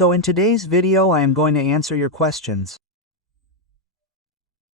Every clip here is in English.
So in today's video I am going to answer your questions.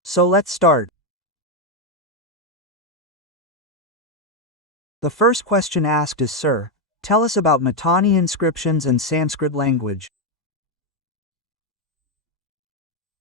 So let's start. The first question asked is, Sir, tell us about Mitanni inscriptions and Sanskrit language.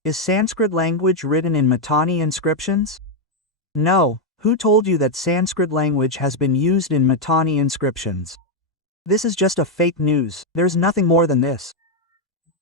Is Sanskrit language written in Mitanni inscriptions? No. Who told you that Sanskrit language has been used in Mitanni inscriptions? This is just a fake news. There's nothing more than this.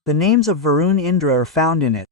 The names of Varun Indra are found in it.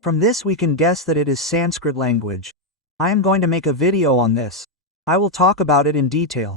From this we can guess that it is Sanskrit language. I am going to make a video on this. I will talk about it in detail.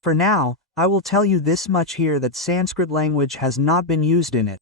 For now, I will tell you this much here, that Sanskrit language has not been used in it.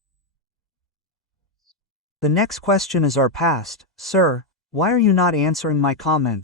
The next question is our past. Sir, why are you not answering my comment?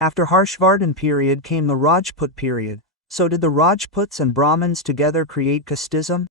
After Harshvardhan period came the Rajput period. So did the Rajputs and Brahmins together create casteism?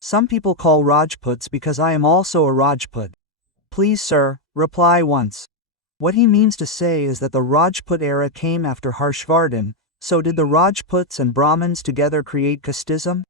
Some people call Rajputs because I am also a Rajput. Please sir, reply once. What he means to say is that the Rajput era came after Harshvardhan, so did the Rajputs and Brahmins together create casteism?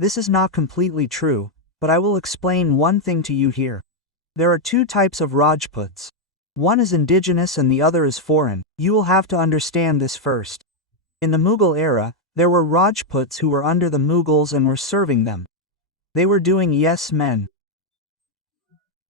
This is not completely true, but I will explain one thing to you here. There are two types of Rajputs. One is indigenous and the other is foreign. You will have to understand this first. In the Mughal era, there were Rajputs who were under the Mughals and were serving them. They were doing yes men.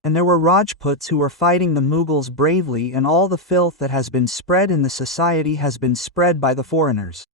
And there were Rajputs who were fighting the Mughals bravely, and all the filth that has been spread in the society has been spread by the foreigners.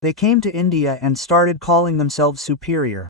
They came to India and started calling themselves superior.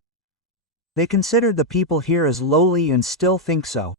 They considered the people here as lowly and still think so.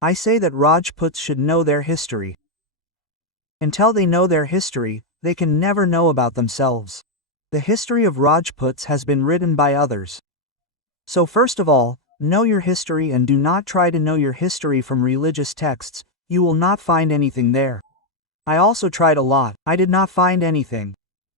I say that Rajputs should know their history. Until they know their history, they can never know about themselves. The history of Rajputs has been written by others. So first of all, know your history and do not try to know your history from religious texts. You will not find anything there. I also tried a lot. I did not find anything.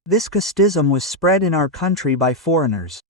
This casteism was spread in our country by foreigners.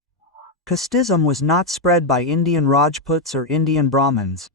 Casteism was not spread by Indian Rajputs or Indian Brahmins.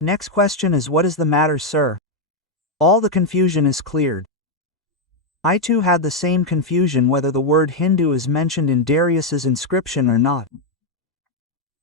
Next question is, what is the matter, sir? All the confusion is cleared. I too had the same confusion whether the word Hindu is mentioned in Darius's inscription or not.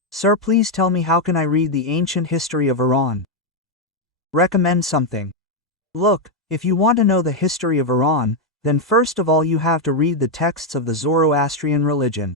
Sir, please tell me, how can I read the ancient history of Iran? Recommend something. Look, if you want to know the history of Iran, then first of all you have to read the texts of the Zoroastrian religion.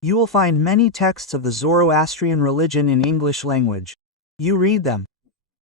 You will find many texts of the Zoroastrian religion in English language. You read them.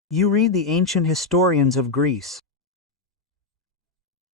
You read the ancient historians of Greece.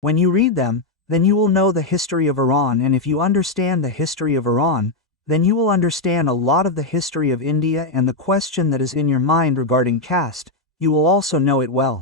When you read them, then you will know the history of Iran, and if you understand the history of Iran, then you will understand a lot of the history of India, and the question that is in your mind regarding caste, you will also know it well.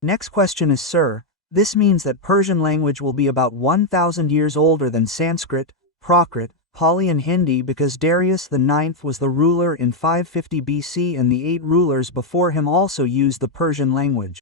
Next question is, sir, this means that Persian language will be about 1,000 years older than Sanskrit, Prakrit, Pali and Hindi, because Darius IX was the ruler in 550 BC and the 8 rulers before him also used the Persian language.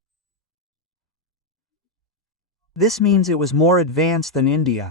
This means it was more advanced than India.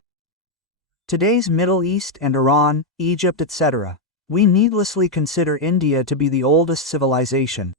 Today's Middle East and Iran, Egypt, etc. We needlessly consider India to be the oldest civilization.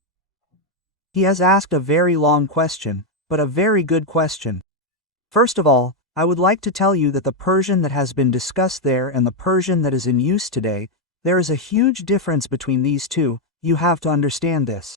He has asked a very long question, but a very good question. First of all, I would like to tell you that the Persian that has been discussed there and the Persian that is in use today, there is a huge difference between these two. You have to understand this.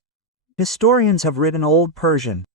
Historians have written Old Persian.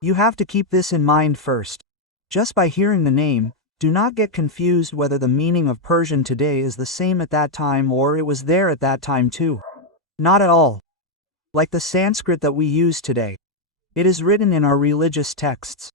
You have to keep this in mind first. Just by hearing the name, do not get confused whether the meaning of Persian today is the same at that time or it was there at that time too. Not at all. Like the Sanskrit that we use today. It is written in our religious texts.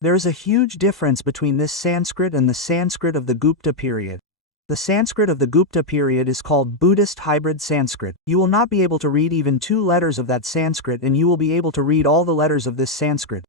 There is a huge difference between this Sanskrit and the Sanskrit of the Gupta period. The Sanskrit of the Gupta period is called Buddhist hybrid Sanskrit. You will not be able to read even 2 letters of that Sanskrit, and you will be able to read all the letters of this Sanskrit.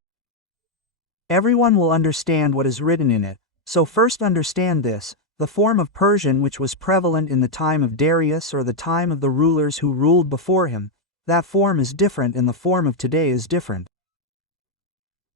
Everyone will understand what is written in it. So first understand this, the form of Persian which was prevalent in the time of Darius or the time of the rulers who ruled before him, that form is different and the form of today is different.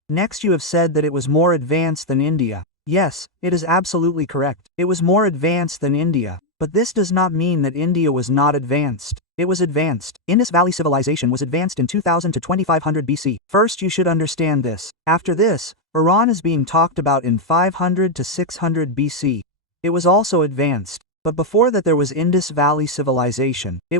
Next, you have said that it was more advanced than India. Yes, it is absolutely correct. It was more advanced than India, but this does not mean that India was not advanced. It was advanced. Indus Valley Civilization was advanced in 2000 to 2500 BC. First, you should understand this. After this, Iran is being talked about in 500 to 600 BC. It was also advanced. But before that there was Indus Valley Civilization. It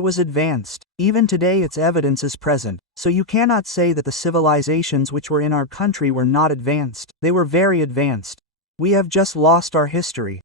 was advanced. Even today its evidence is present. So you cannot say that the civilizations which were in our country were not advanced. They were very advanced. We have just lost our history.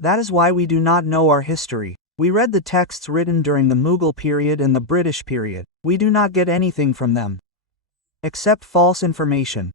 That is why we do not know our history. We read the texts written during the Mughal period and the British period. We do not get anything from them, except false information.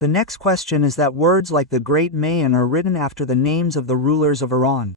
The next question is that words like the Great Mayan are written after the names of the rulers of Iran.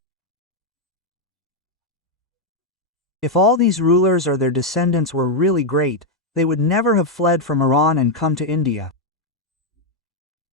If all these rulers or their descendants were really great, they would never have fled from Iran and come to India.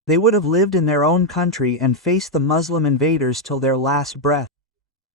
They would have lived in their own country and faced the Muslim invaders till their last breath.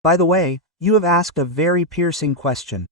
By the way, you have asked a very piercing question.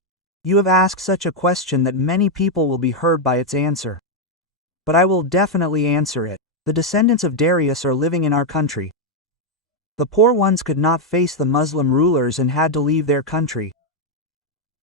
You have asked such a question that many people will be hurt by its answer. But I will definitely answer it. The descendants of Darius are living in our country. The poor ones could not face the Muslim rulers and had to leave their country.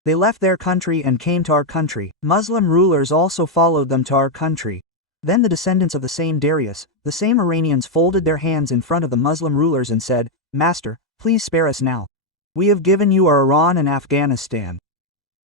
They left their country and came to our country. Muslim rulers also followed them to our country. Then the descendants of the same Darius, the same Iranians, folded their hands in front of the Muslim rulers and said, "Master, please spare us now. We have given you our Iran and Afghanistan.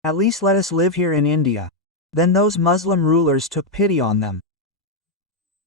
At least let us live here in India." Then those Muslim rulers took pity on them.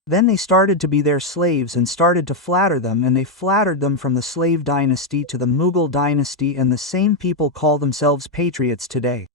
Then they started to be their slaves and started to flatter them, and they flattered them from the slave dynasty to the Mughal dynasty, and the same people call themselves patriots today.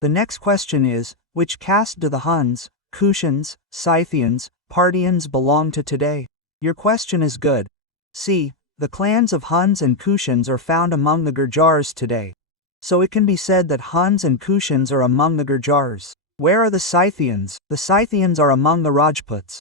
The next question is, which caste do the Huns, Kushans, Scythians, Parthians belong to today? Your question is good. See, the clans of Huns and Kushans are found among the Gurjars today. So it can be said that Huns and Kushans are among the Gurjars. Where are the Scythians? The Scythians are among the Rajputs.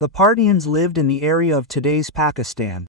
The Parthians lived in the area of today's Pakistan.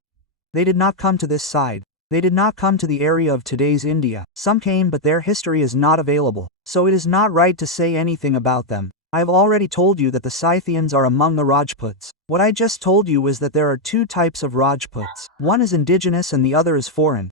They did not come to this side. They did not come to the area of today's India. Some came, but their history is not available. So it is not right to say anything about them. I have already told you that the Scythians are among the Rajputs. What I just told you was that there are two types of Rajputs. One is indigenous and the other is foreign.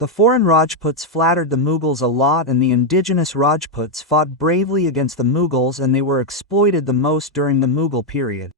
The foreign Rajputs flattered the Mughals a lot, and the indigenous Rajputs fought bravely against the Mughals, and they were exploited the most during the Mughal period.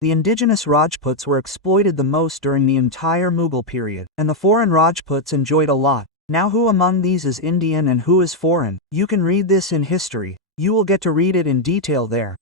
The indigenous Rajputs were exploited the most during the entire Mughal period, and the foreign Rajputs enjoyed a lot. Now who among these is Indian and who is foreign? You can read this in history. You will get to read it in detail there.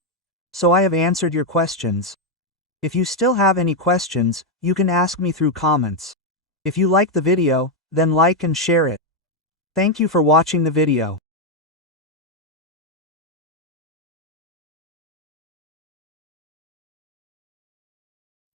So I have answered your questions. If you still have any questions, you can ask me through comments. If you like the video, then like and share it. Thank you for watching the video.